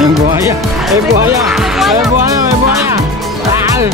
Yung buhaya. May buhaya. May buhaya. May buhaya. Ay!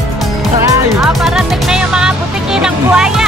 Ay! Oh, parating na yung mga butiki ng buhaya.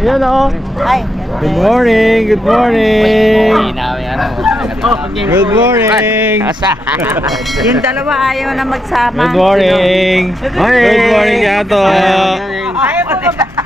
Yan o. Ay, Good morning. Good morning. Good morning. yung dalawa ayaw na magsama. Good morning. Good morning, Yato.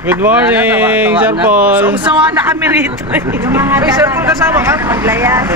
Good morning, Sir Paul. Sawa na kami rito. Yung mga May Sir Paul kasama ka? maglayas.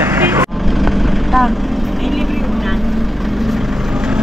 Tam, may libre unan.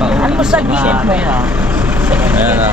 Ano mo sa gilid mo? Ayan na.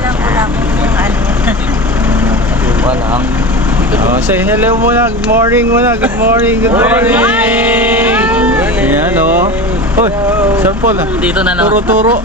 Yung ano. Walang. Oh, say hello muna. Good morning muna. Good morning. Good morning. Ayan o. Hoy, Sir Paul ah. Dito na naman. Turo-turo.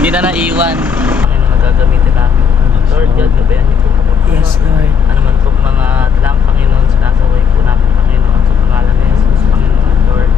Hindi na naiwan. Ano na gagamitin namin? Lord, gagabayan niyo po kami. Yes, Lord. Ano man po mga talang Panginoon, sinasaway po namin Panginoon sa pangalan ni Jesus, Panginoon, Lord.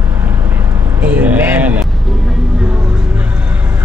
Amen. Amen.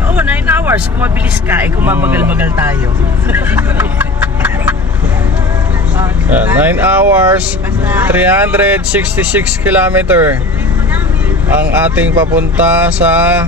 Oo, 9 hours. Kung mabilis ka, kung mabagal-bagal tayo. 9 hours, 366 kilometer ang ating papunta sa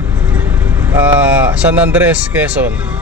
San Andres, Quezon.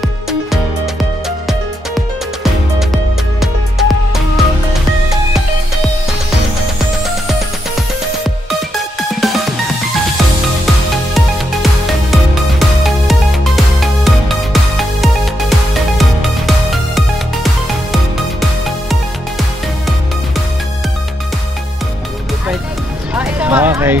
Okay.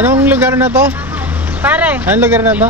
Anong lugar na to? Pare. Anong lugar na to?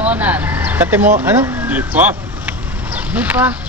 Katimo, ano? Lipa.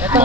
Ito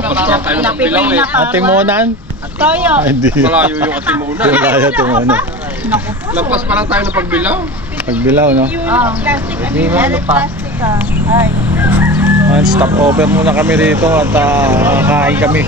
napipili na pa. Atimonan? Toyo. Hindi. Malayo yung Atimonan. Malayo Atimonan. Lampas pa lang tayo ng Pagbilaw. Pagbilaw, no? Plastic. Plastic ka. Ay. Stop over muna kami rito at kain kami.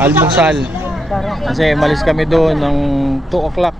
Almusal. Kasi malis kami doon ng 2 o'clock.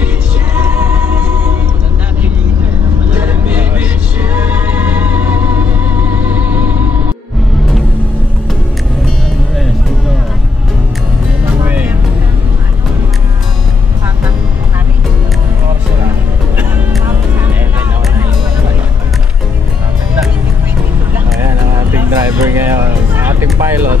Driver ngayon, ating pilot,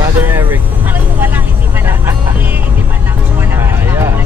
Brother Eric. Walang hindi pa lang. Hindi pa lang. Ayan.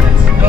Let's go.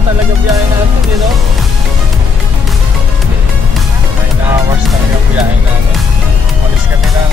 Talaga biyahe natin, you know? 9 hours talaga biyahe natin. Malis kami ng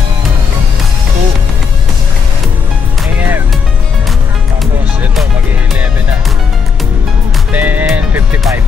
2 AM. Tapos ito, mag-11 na. 10:55.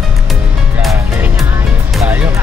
Yan, layo.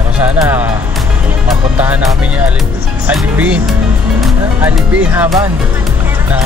Pero sana mapuntahan namin yung Alibi Haban na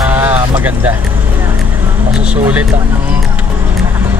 maganda. Masusulit ang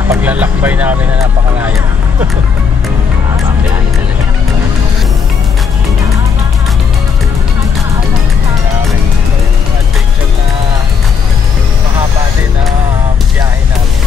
paglalakbay namin na napakalayo. Adventure na mahaba din na biyahe namin.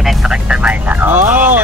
Pinag ko kay Sir Marla. Oo,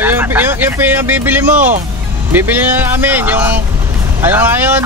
yung pinabibili mo. Bibili na namin yung ano nga yun?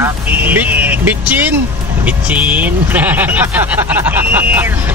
Bitchin? Bitchin.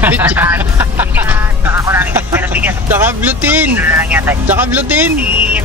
Bitchin. ako lang yung pinabigat. Tsaka glutin. Ano lang yata. Tsaka glutin. Tin,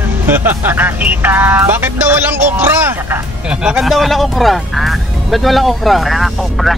saka sitaw. Bakit daw walang okra? Saka- Bakit daw walang okra? Ah, Ba't walang okra? wala nga okra.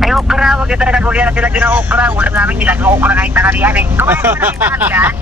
Ay, okra, wag na talaga. Huwag na talaga ng okra. Ulam namin nilang okra kahit tanghalian eh. Kumain mo na yung tanghalian.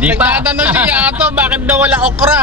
Di pa. Nagtatanong si Ato, bakit daw wala okra?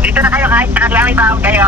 Dito na kayo kahit tanghalian may bawang kayo.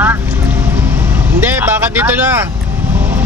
Hindi, baka dito na.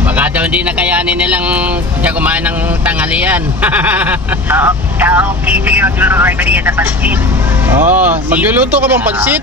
Baka daw hindi nakayanin nilang siya kumain ng tanghalian. Oo, okay. Sige, magluluto kayo merienda pansit. Oo, magluluto ka bang pansit?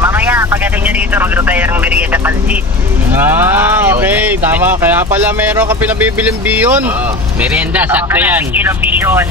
Mamaya, pagdating nyo dito, magluto tayo ng merienda pansit. Ah, okay, tama. Kaya pala meron ka pinabibiling biyon. Oo, merienda, sakto yan. Kilong biyon.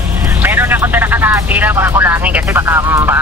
Meron ako na nakatira, baka kulangin kasi baka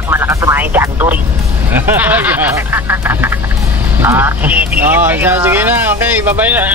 malakas tumahin si Andoy. Okay, sige Oh, kayo. sige na. Okay, bye-bye na.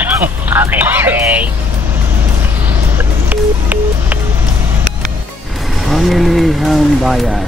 Okay, okay. Pamilihang bayan.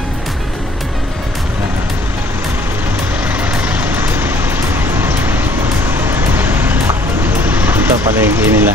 Ito pala yung nila.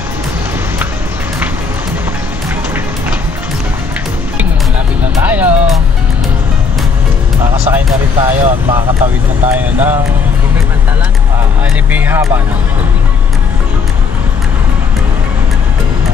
Malapit na tayo. Makakasakay na rin tayo at makakatawid na tayo ng Pantalan. Alibihaban.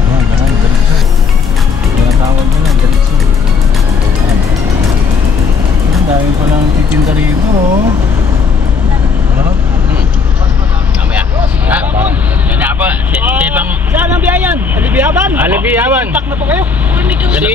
Ganun, diretso. Tinatawag mo na, diretso. Ang dami pa lang titinda rito, oh. Mamaya. Yan na po. Ibang... Saan ang biyayan? Alibihaban? Alibihaban. Tak na po kayo? Si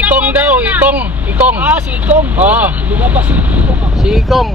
Ikong daw, Ikong. Ah, si Ikong. Oo. Lumabas si Ikong. Si Ikong.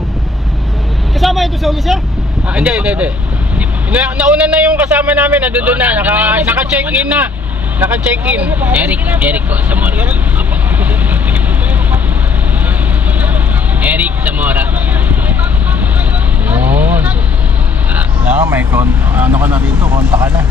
Kasama ito sa uli, sir? Hindi. Nauna na yung kasama namin, nandoon na, naka-check-in na. Naka-check-in. Eric po, Zamora. Apo. Eric Zamora. Yun. Kailangan may ano ka na rito, konta ka na.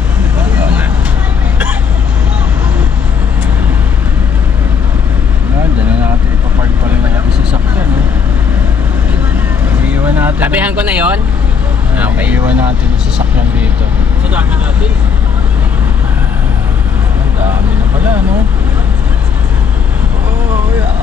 Diyan na natin ipapark pa rin na sasakyan. Iiwan natin. Sabihan ko na yon. Okay. Iiwan natin yung sasakyan dito. Sa dami natin. Ang dami na pala, no? Oh, yeah.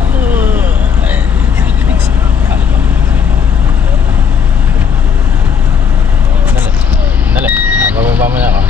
Dali. Bababa mo na ako.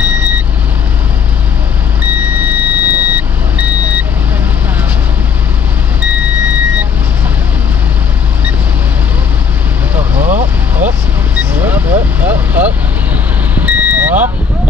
Ito.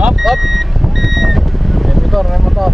Up. May motor.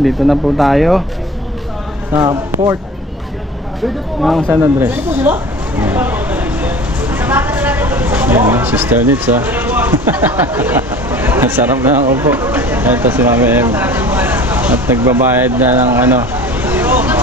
Dito na po tayo sa port ng San Andres. Ayan, Sister Nits, ah. Ang sarap na ako po. Ito si Mami M. At nagbabayad na ng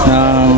ng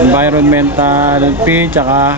environmental fee tsaka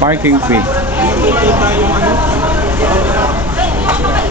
parking fee.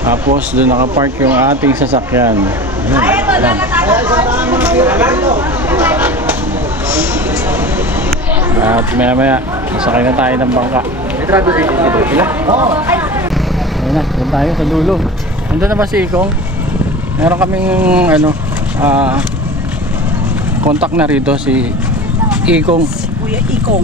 Tapos doon nakapark yung ating sasakyan. Ayan. At maya masakay na tayo ng bangka. Ayan na, doon tayo sa dulo. Nandun na ba si Ikong? Meron kaming contact na rito, si Ikong.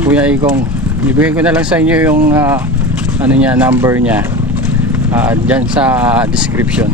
Kuya Ikong. Ibigay ko na lang sa inyo yung number niya dyan sa description.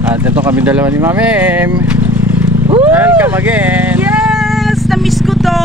At ito kami dalawa ni Mami M. Welcome again. Yes! Na-miss ko to!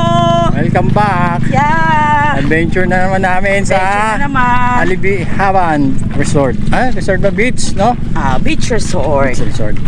Welcome welcome back. Yeah! Adventure na naman namin sa Adventure na naman. Alibihaban Resort. Resort na beach, no? Beach resort. Beach resort.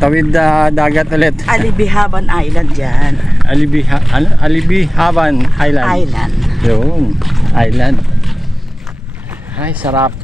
Tawid dagat ulit. Alibihaban Island yan. Alibihaban Island. Island. Yun, island. Ay, sarap.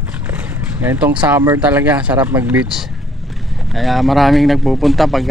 Ganitong summer talaga, sarap mag-beach. Kaya maraming nagpupunta pag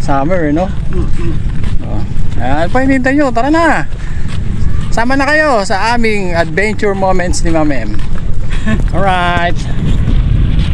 summer, no? Ano pa hinihintay nyo? Tara na! Sama na kayo sa aming adventure moments ni Ma'am M. Alright.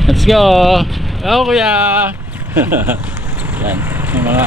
Let's go! Hello, kuya! Yan, yung mga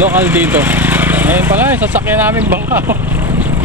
local dito. Ngayon pala, sasakyan namin bangka.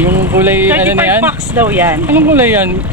Yung kulay, ano na yan? 35 bucks daw yan. Anong kulay yan?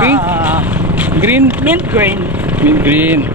Pink? Green? Mint green. Mint green.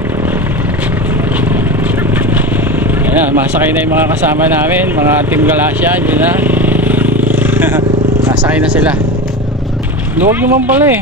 Ayan, masakay na yung mga kasama namin, mga Team Galasya, yun na. Masakay na sila. Luwag naman pala eh.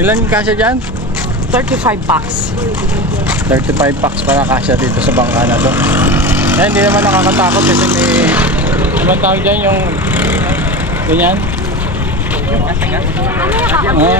Ilan kasya dyan? 35 bucks. 35 packs para kasya dito sa bangka na to. Ayan, hindi naman nakakatakot kasi may ibang tawag dyan yung ganyan.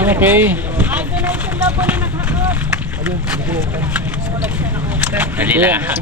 Okay. Si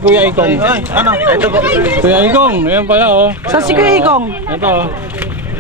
Kuya Ikong. Ano? Ito po. Kuya Ikong, ayan pala oh. Sa si Kuya Igong. Ito oh.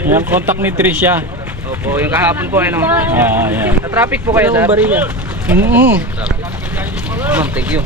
Yung contact ni Tricia. Opo, yung kahapon po, ano? Ayan. Na-traffic po kayo, sir? Ma'am, thank you.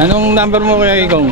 Anong number mo, Kuya Ikong?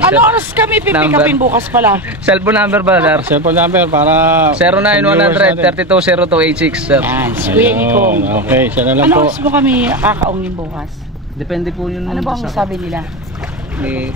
Ano oras kami pipikapin bukas pala? Cellphone number ba, sir? Cellphone number para 09-100-320286, sir. Yan, si Kuya Igong. Okay, siya na lang Ano po. oras mo kami kakaungin bukas? Depende po yun. Ano ba ang sabi nila?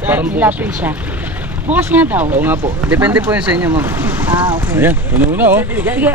Parang bukas. Ilapin siya. Bukas nga daw. Oo nga po. Depende po yun sa inyo, ma'am. Okay. Ayan, puno-una oh. Sige,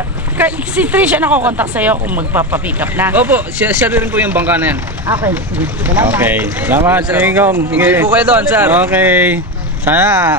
si Tricia nakokontak sa'yo kung magpapapick up na. Opo, siya rin po yung bangka na yan. Okay, sige. Salamat. Okay, salamat sa Ikong. Sige po kayo doon, sir. Okay. Sana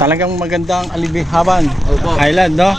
talagang magandang Alibihaban Opo. Island, no?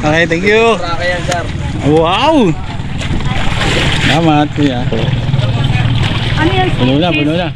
Okay, thank you. Para kayo, sir. Wow! Salamat, kuya. Ano yan? Puno na.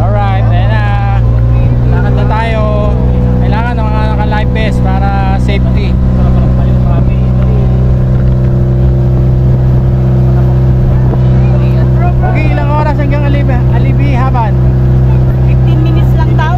Alright, ayan na. Lakad na tayo. Kailangan ng mga naka-life vest para safety. Okay, ilang oras hanggang Alibihaban? 15 minutes lang daw.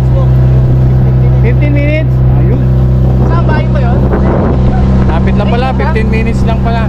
15 minutes? Ayun. Saan bahay mo yun? Lapit lang pala, 15 minutes lang pala.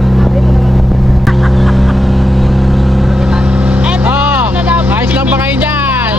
Ayos lang ba kayo dyan?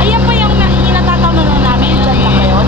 Ayan pa yung natatawanan namin. Diyan lang ba yun?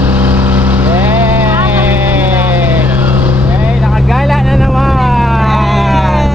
Hey, nakagala na naman.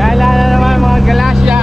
Gala na naman mga galasya.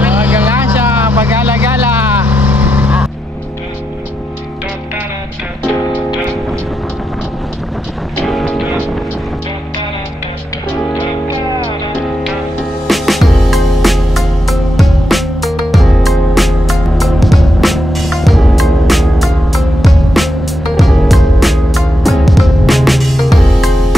Mga galasya, pagala-gala.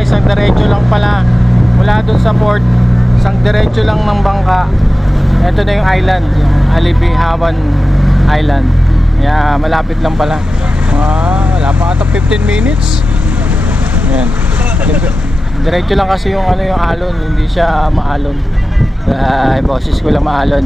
Isang diretso lang pala mula dun sa port, isang diretso lang ng bangka. Ito na yung island, yung Alibihaban Island. Kaya malapit lang pala. Wala pa ata 15 minutes. Ayan. Diretso lang kasi yung ano, yung alon, hindi siya maalon. Boses ko lang maalon.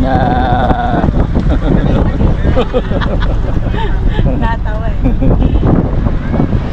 Natawa eh.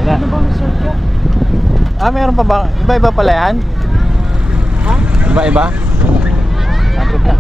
Wala. Ano bang resort yun? Meron pa ba? Iba-iba pala yan? Ha? Iba-iba? Sakit na.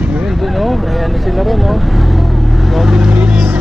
Ayun, dun o. Ayan na sila ron o. Floating bridge.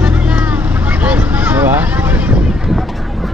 Diba?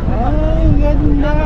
Ay, ang ganda!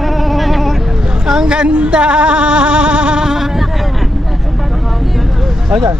Ang ganda! Ayan.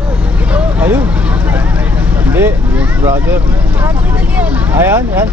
Ayun. Hindi, yung brother. Ayan, ayan.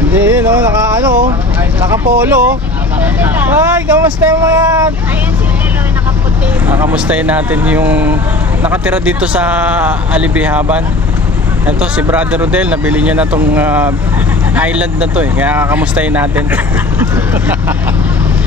Hindi, yun o, naka-polo. Ay, kamusta yung mga... Ayan si Lelo, nakaputi. Nakamustahin natin yung nakatira dito sa Alibihaban. Ito si Brother Rodel, nabili niya na tong island na to eh. Kaya kakamustahin natin.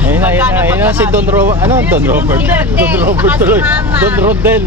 Ayun na si Don Robert. Ano? Don Robert. Don Robert tuloy. Don Rodel.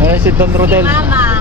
Ayun si Don Rodel. Mama.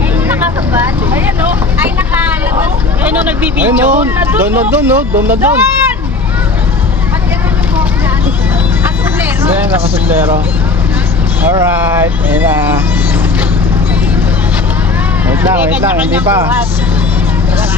Ayun, nakakabad. Ayan o. Ay, nakalabas. Ayun o, nagbibideo. Ayun o. Don na don, no? Don na don. At gano'n mo. Asulero. Ayan, nakasundero. Alright. Ayun na. Wait lang. Hindi pa.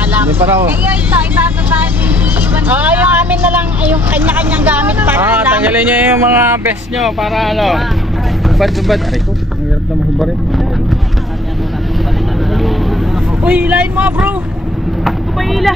Hindi pa raw. Ayun, ito, ibababa din. Yung amin na lang, yung kanya-kanyang gamit para lang. Tanggalin niyo yung mga best nyo para ano. Subad. Aray ko, ang hirap na mahubarin. Uy, hilahin mo bro. Ito ba hila?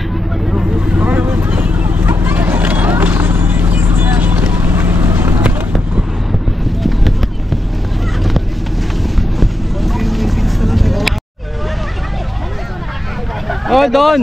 Oh, Don!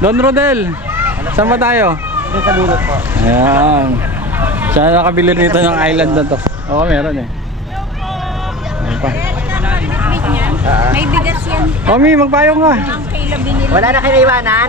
Don Rodel! Saan ba tayo? Sa dulo po. Ayan. Saan nakabili nito ng island na to? Oo, meron eh. Ayan pa. May bigas yan. Omi, magpayong ka. Ang kilo binili. Wala na kayo iwanan?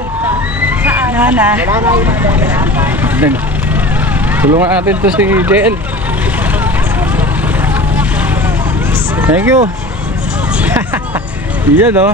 Saan? Wala na. Wala na iwanan. Then, tulungan natin to si JL. Thank you. Yan oh.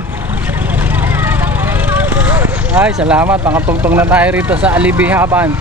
Ay, salamat. Nakatungtong na tayo rito sa Alibihaban.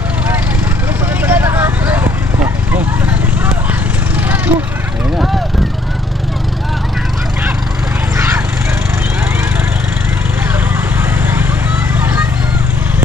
Ayan na.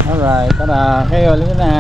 Alright, tara. Kayo, halika na.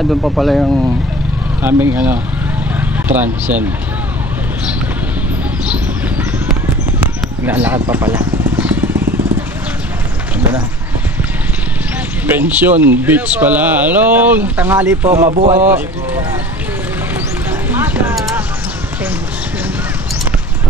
Doon pa pala yung aming transcend. Nalakad pa pala. Ito na. Pension Beach pala. Hello. Tanghali po, mabuhay.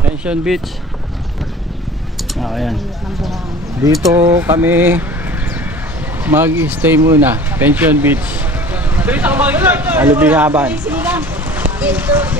Pension Beach. Ayan. Dito kami mag-stay muna. Pension Beach. Alibihaban.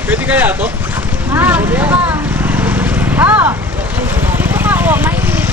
Pwede kaya to? Dito ka. Dito ka, mainit.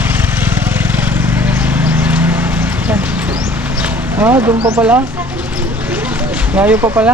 Doon pa pala. Layo pa pala.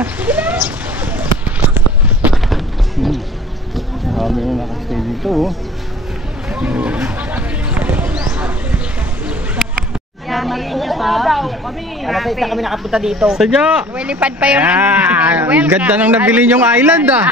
Marami na nakastay dito oh. Alas 6 na kami nakapunta dito. Sadya! Lumilipad pa yung Ang ganda nang nabili yung island ah.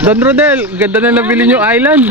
Don Rodel, ganda nang nabili yung island.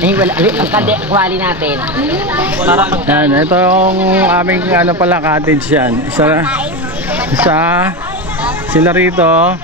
Eh, wala. Ang kwali natin. Yan, ito yung aming pala cottage yan. Isa sila rito.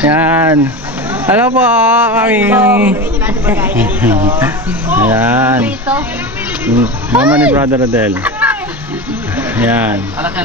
Yan. Hello po, kami. Ayan. Mama ni Brother Rodel. Ayan.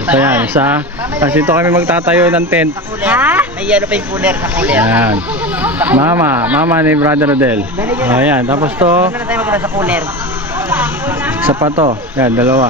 Ito yan, isa. Kasi ito kami magtatayo ng tent. Ha? May yellow pa yung cooler sa cooler. Ayan. Mama ni Brother Rodel. Ayan, tapos to, Ano na tayo magkala sa cooler? isa pa to. Ayan, dalawa.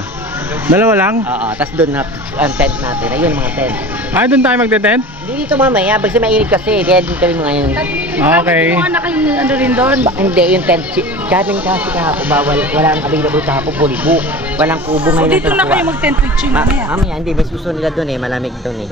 Dalawa lang? Oo, tapos doon na ang tent natin. Ayun mga tent. Ay, doon tayo magte-tent? Hindi dito mamaya, basta mainit kasi. Kaya din kami mga yun. Okay. Ano rin doon? Hindi, yung tent. Kaming kasi kahapon, bawal. Walang available kahapon, fully book. Walang kubo ngayon. Dito na kayo mag-tent pitching mamaya. Mamaya, hindi. May suso nila doon eh. Malamig doon eh.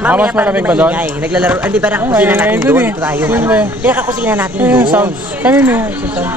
Mas malamig ba doon? Naglalaro. Hindi ba nakakusina natin Ay, doon? ay, Dito tayo. yun ba? Kaya kakusina natin Yung doon. sounds. Kami na yung sounds.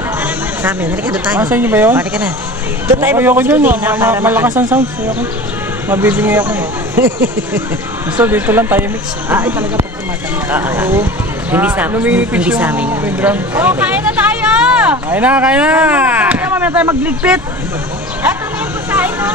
Sa amin, halika doon tayo. Sa inyo ba yun? Halika na. Doon tayo Ayoko dyan, magkukusina para malakas ang sounds. Ayoko. Mabibingi ako. Gusto, dito lang tayo mix. Ay, talaga pag tumatama. Oo. Hindi sa Lumilipis hindi sa amin. yung drum. Oh, kain na tayo! Kain na! Kaya mamaya tayo magligpit. Eto na yung pusahin mo.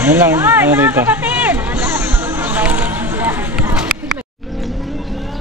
Yan lang, rito. Kapatid!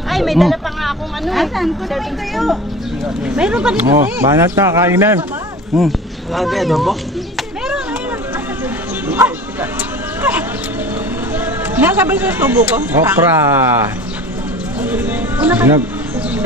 Ay, may dala pa nga akong ano. Asan? Kunin kayo. Mayroon pa dito Oh, banat na, kainan. Lagi adobo. Nasabi sa tubo ko. Okra.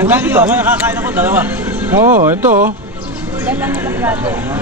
Nagkakain ito, nakakain ako dalawa. Oo, ito.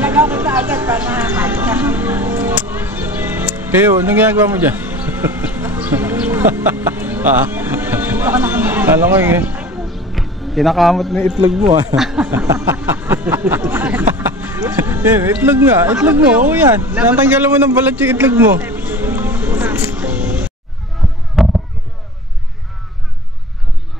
Nagaw ko sa agad para makakain ka. Kayo, anong ginagawa mo dyan? Alam ko yun. Kinakamot mo yung itlog mo ah. Yan, itlog nga, itlog mo. Oo yan. Natanggalan mo ng balat yung itlog mo.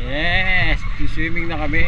Yes, swimming na kami.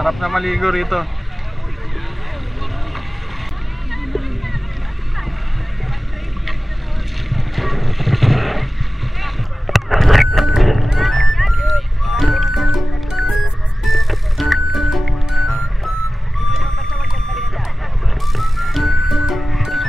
Sarap na maligo rito.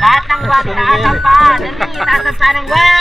Lahat ng buwan, tatampa. Dali, tatampa ng buwan.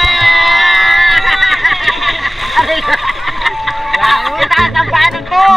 Tatampa ng to.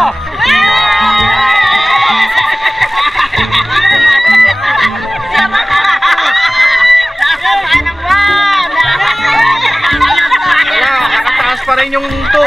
Nakataas pa rin yung to.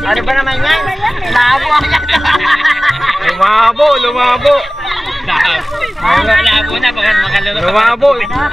Ano ba naman yan? Labo ang yan. Lumabo. Labo na, baka makalunod. Lumabo,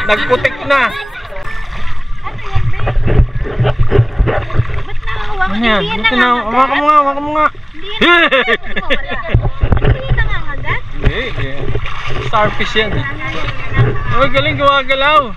nagputik na. Ano yan? Ito na, hawakan mo nga. Hindi nangangagat? Hindi. Starfish yan eh. Oh, galing, gumagalaw.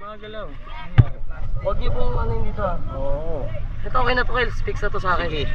Gumagalaw. Huwag niyo pong ano yun dito ah. Oo. Ito okay na to, Kyle. Fix na to sa akin.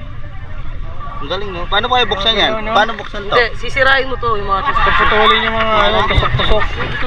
Ang galing no? Paano kaya buksan yan? Paano buksan to? Hindi, sisirain mo to yung mga Pagputulin yung mga ano, tusok-tusok.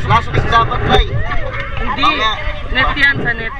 Lasok dapat try. Hindi, net yan sa net.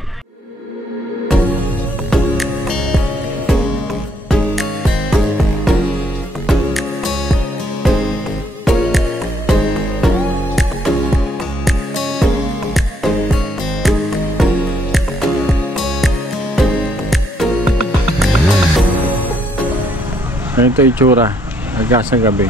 Ganito itsura hanggang sa gabi.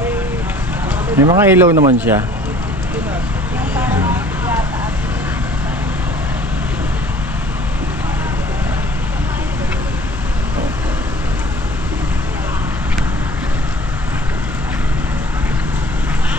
May mga ilaw naman siya.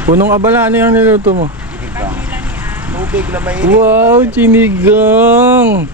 Punong abala, ano yung niluto mo? Tubig na may Wow, sinigang!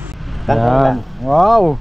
Yan. Wow!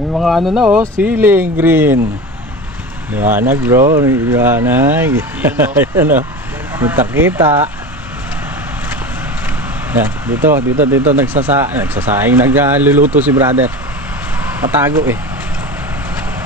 May mga ano na oh, ceiling green. Liwanag bro, liwanag. Ayan o, kita. Yan, dito nagsasaing, nagluluto si brother. Patago eh.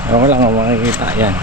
Ako lang ang makikita, yan.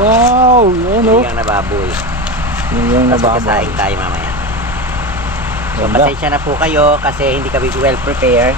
Wow, yan o. Sinigang na baboy. Sinigang na baboy. Sasaing tayo mamaya. So pasensya na po kayo kasi hindi kami well prepared.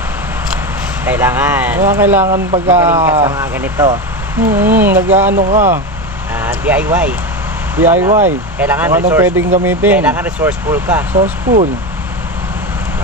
Kailangan pagka magaling ka sa mga ganito. nag-ano ka? DIY. Kailangan Kung anong pwedeng gamitin. Kailangan resourceful ka. Sauceful.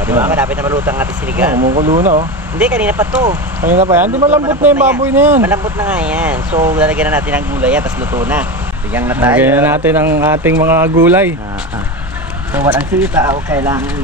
Di ba? Malapit na malutang ating sinigang. Kumukulo na oh. Hindi, kanina pa to. Kanina pa yan? Di malambot na yung baboy na yan. Malambot na nga yan. So lalagyan na natin ang gulay yan, tapos luto na. Bigyan na tayo. Lagyan na natin ang ating mga gulay. So walang sitaw, kailangan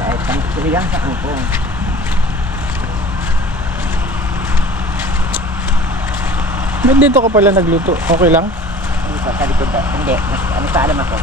kahit ang sinigang sa angkong. Ba't dito ka pala nagluto? Okay lang? Dito, sa likod. Hindi, mas, ano sa alam ako.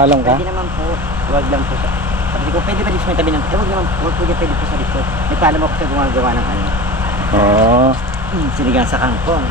Alam ka? Pwede naman po, huwag lang po sa... Sabi ko, pwede ba dito may tabi ng... huwag naman, huwag po dyan pwede po sa likod. May paalam ako sa gumagawa ng ano. Oo. Sinigang sa kangkong.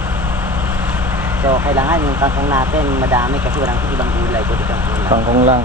So, kailangan yung kangkong natin madami kasi walang ibang gulay. Pwede kangkong lang. Kangkong lang.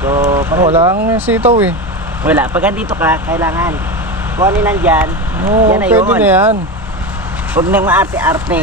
So, pag Wala ang sitaw eh. wala. Pag andito ka, kailangan. Kung ano nandyan, Oo, yan na pwede yun. na yan. Huwag nang maarte-arte.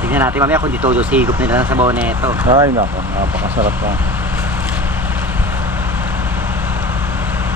Tignan natin mamaya kung dito sigop nila ng sabaw na ito. Ay, nako. Napakasarap na.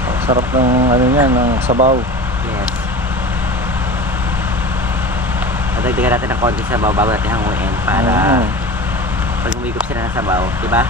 Napakasarap ng ano niyan, ng sabaw. Yes. Nadagdagan natin ng konti sabaw bago natin hanguin para pag umigop sila ng sabaw, diba?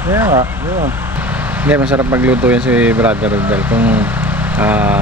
Kaya nga, yun. Hindi, masarap magluto yan si Brother Rodel kung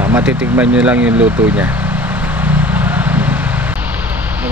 matitigman nyo lang yung luto niya.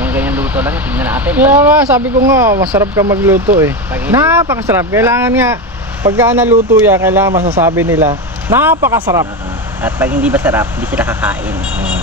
Ganyan luto lang, tingnan natin. Kaya nga, sabi ko nga, masarap ka magluto eh. Pag- Napakasarap. Kailangan nga, pagka naluto yan, kailangan masasabi nila, napakasarap. At pag hindi masarap, hindi sila kakain.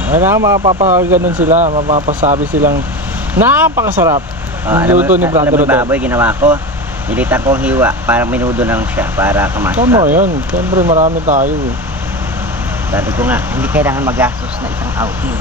Kailangan mapapaganon sila, mapapasabi silang, napakasarap. Yung luto ni Brother Alam mo, Rodel. baboy, ginawa ko. Nilitan kong hiwa, parang minudo lang siya para kamasya. Tama yun. Siyempre marami tayo eh. Sabi ko nga, hindi kailangan magastos na isang outing.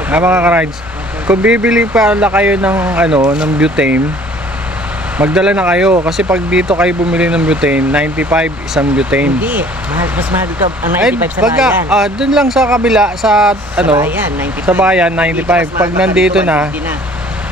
Mga ka-rides, kung bibili pala kayo ng ano, ng butane, magdala na kayo kasi pag dito kayo bumili ng butane, 95 isang butane. Hindi, mas mahal dito ang Ay, 95 sa pagka, bayan. dun lang sa kabila sa ano, Bayan, 95. sa bayan Dito, 95. mas Pag mahal nandito dito, na, 150 na.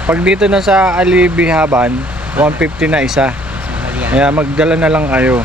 pag dito na sa Alibihaban, 150 na isa. Mas mahal yan. Kaya magdala na lang kayo.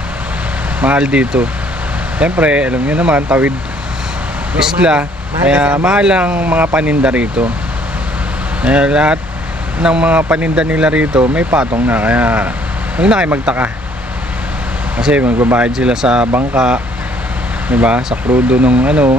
Mahal dito. Siyempre, alam niyo naman, tawid isla. Mahal Kaya kasi- mahal ang mga paninda rito. Kaya lahat ng mga paninda nila rito may patong na. Kaya huwag na kayo magtaka. Kasi magbabayad sila sa bangka, diba? Sa krudo nung ano,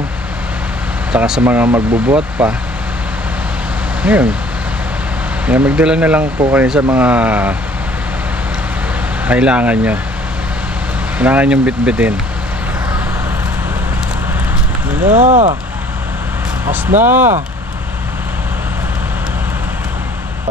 tsaka sa mga magbubuhat pa. Ngayon. Kaya magdala na lang po kayo sa mga kailangan nyo. Kailangan yung bitbitin. Ano? Mas na!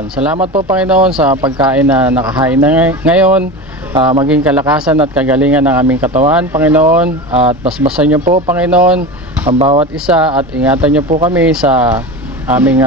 Salamat po Panginoon sa pagkain na nakahain na ngayon. Maging kalakasan at kagalingan ng aming katawan, Panginoon. At basbasan niyo po, Panginoon, ang bawat isa at ingatan niyo po kami sa aming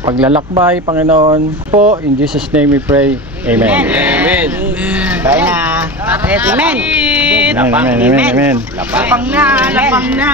paglalakbay, Panginoon. Po, in Jesus' name we pray. Amen. Amen. Kaya na. Amen. Amen. Lapang na, lapang na.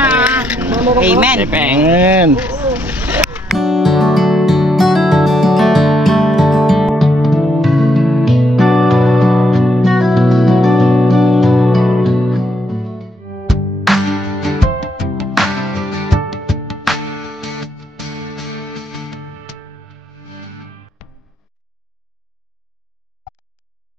Amen. Amen.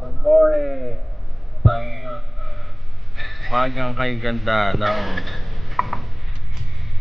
Good morning. Magang kay ganda ng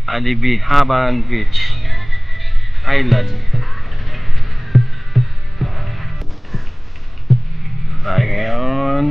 Alibihaban Beach Island. Tayo ngayon.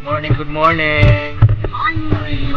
Morning, good morning. Morning.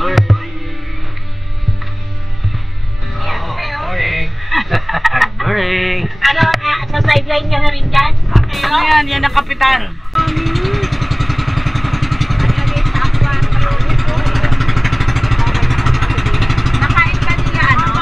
Morning. Ano, sa sideline niya na rin dyan? Ano yan? Yan ang kapitan. Nakain ka nila, ano?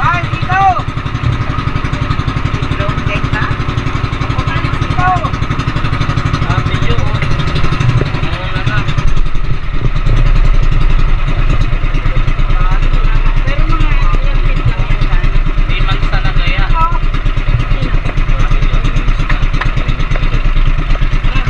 Ay, dito! Long take na? Dito! Video. Pero mga ilang feet lang yan dyan. Di man talaga yan.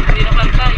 Hindi na pantay.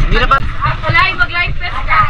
Hindi na pantay. Live, mag-live fest ka.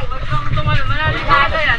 Malalim talaga yan.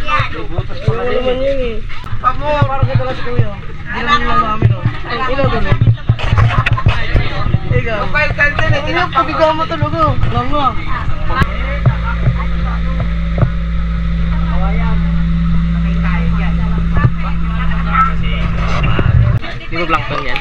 kangkong yan.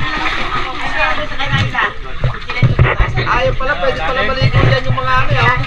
Ayaw pala, pwede pala maligo dyan yung mga ano yun.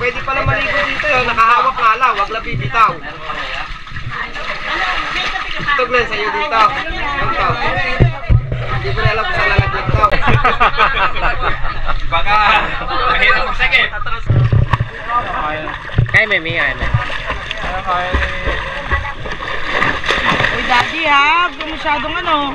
Pwede pala maligo dito yun, nakahawak nga lang, wag lang bibitaw. Ito Glenn, sa'yo dito. Ito. Hindi ko na alam kung saan lalaglag to. Baka mahirap magsakit. Kaya may minga na. Uy, daddy ha, huwag masyadong ano.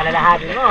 Alalahanin mo.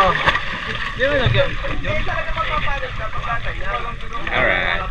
Alright.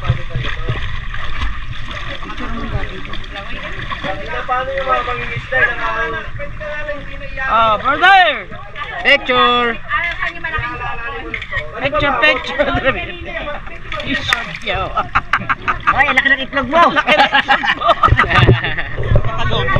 Paano yung mga pangingisda na Oh, brother! Picture! Picture! Yo. Ay, laki ng itlog mo. Laki na itlog mo. Nakaloko.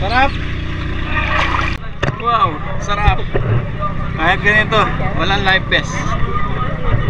Sarap! Wow, sarap! Kahit ganito, walang life vest.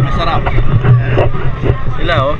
Masarap. Sila oh.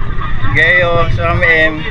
Gayo, Sam M.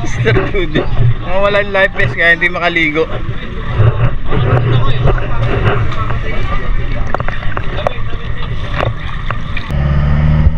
Mr. Rudy. Mga walang life vest kaya hindi makaligo.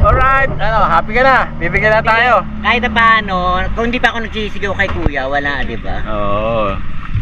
Alright, ano, happy ka na? Bibigyan na tayo. Kahit na paano, kung hindi pa ako nagsisigaw kay kuya, wala, di ba? Oo.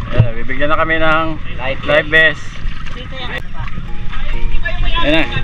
Ayan, bibigyan na kami ng life vest. Ayan na.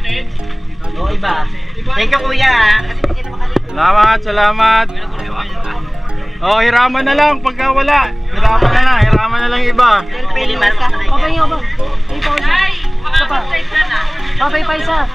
Oo, iba. Thank you kuya. Kasi hindi sila makaligo. Salamat, salamat. Oh, hiraman na lang pagka wala. Hiraman na lang iba. Pili ba? Papay ba? Papay pa isa.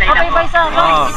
Papay pa isa. Oh.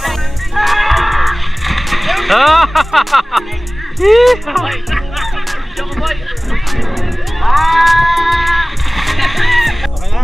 Okay na?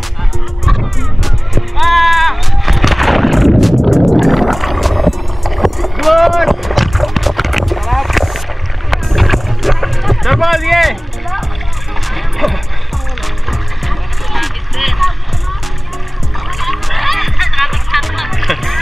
Good! Sarap! Sarap, sige!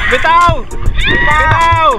Bitaw! Bitaw!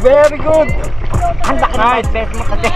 Very good! Ang laki ng life vest mo kasi.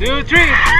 2, 3!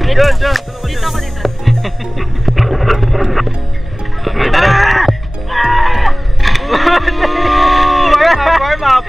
Dito ako dito.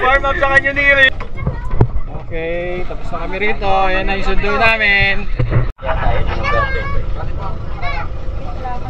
Warm up sa kanyo ni Iri. Okay, tapos na kami rito. Ayan na yung sundo namin.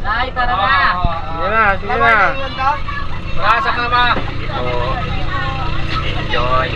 Ay, tara na! Sige na, sige na. Marasa ka na ba? Enjoy!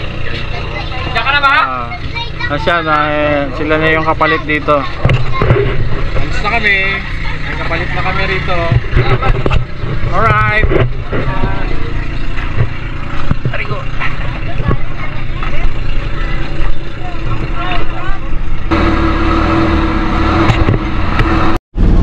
Diyan ka na ba? Asya na, sila na yung kapalit dito. Alis na kami. May kapalit na kami rito. Alright. Arigo!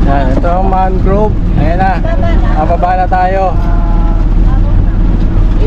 Yan, ito ang mangrove. Ayan na. Mababa na tayo.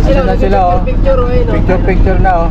Ayan na sila oh. Picture na oh.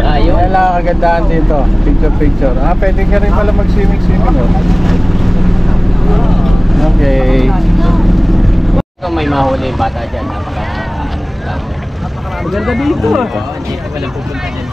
Ayun. Ayan lang ang kagandahan dito. Picture. Ah, pwede ka rin pala mag-swimming oh. Okay. Kung may mahuli bata dyan, napaka... Maganda dito ah. Dito pala pupunta dyan.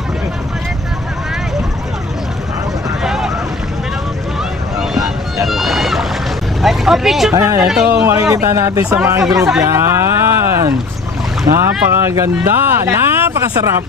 Oh, picture. Ayan, ito ang makikita natin sa mangrove yan. Napakaganda, napakasarap.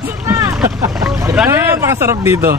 Napakasarap dito.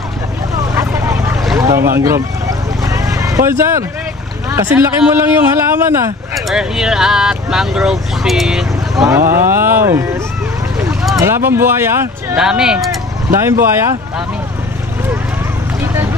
Ito mangrove. Hoy sir, kasi laki mo lang yung halaman ah. We're here at Mangrove Sea. Wow. Wala pang buhaya? Dami! Daming buhaya? Dami!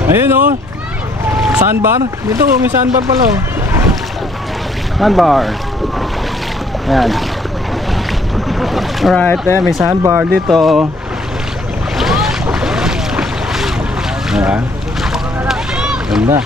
Ayun oh. Sandbar. Dito may sandbar pala oh. Sandbar. Ayan. Alright, may sandbar dito. Ayan. Ganda.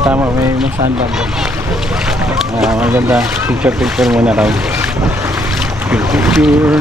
Tama, may sandbag doon. Maganda. Picture muna raw. Picture.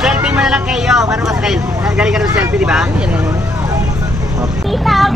Selfie mo na lang kayo. Meron ka sa kayo. Galing ka ng selfie, di ba?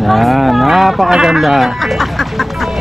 Napakaganda.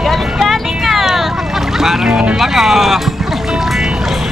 Galing-galing ah. Parang ano lang ah.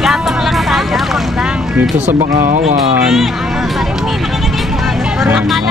Gapang lang tayo. Gapang lang. Dito sa Bakawan.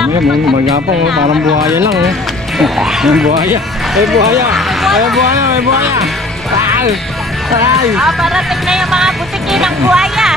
May magapang, oh. Parang buhaya lang, oh. May buhaya. May buhaya. May buhaya. May buhaya. Ay! Ay! Parating na yung mga butiki ng buhaya.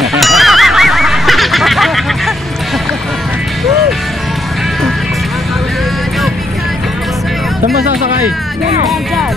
Saan ba sasakay?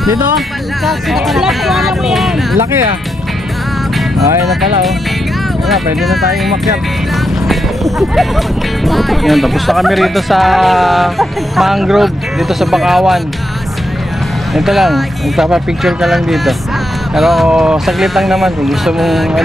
Dito? Laki ah. Ay, na pala, oh. Wala, pwede na tayong umakyat. Yan, tapos na kami rito sa mangrove, dito sa Bakawan. Ito lang, magpapapicture ka lang dito. Pero saglit lang naman kung gusto mong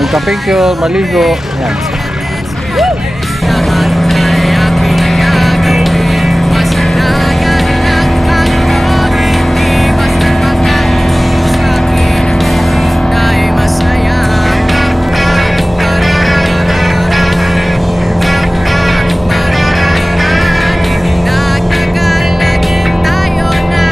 magpa-picture, maligo. Yan.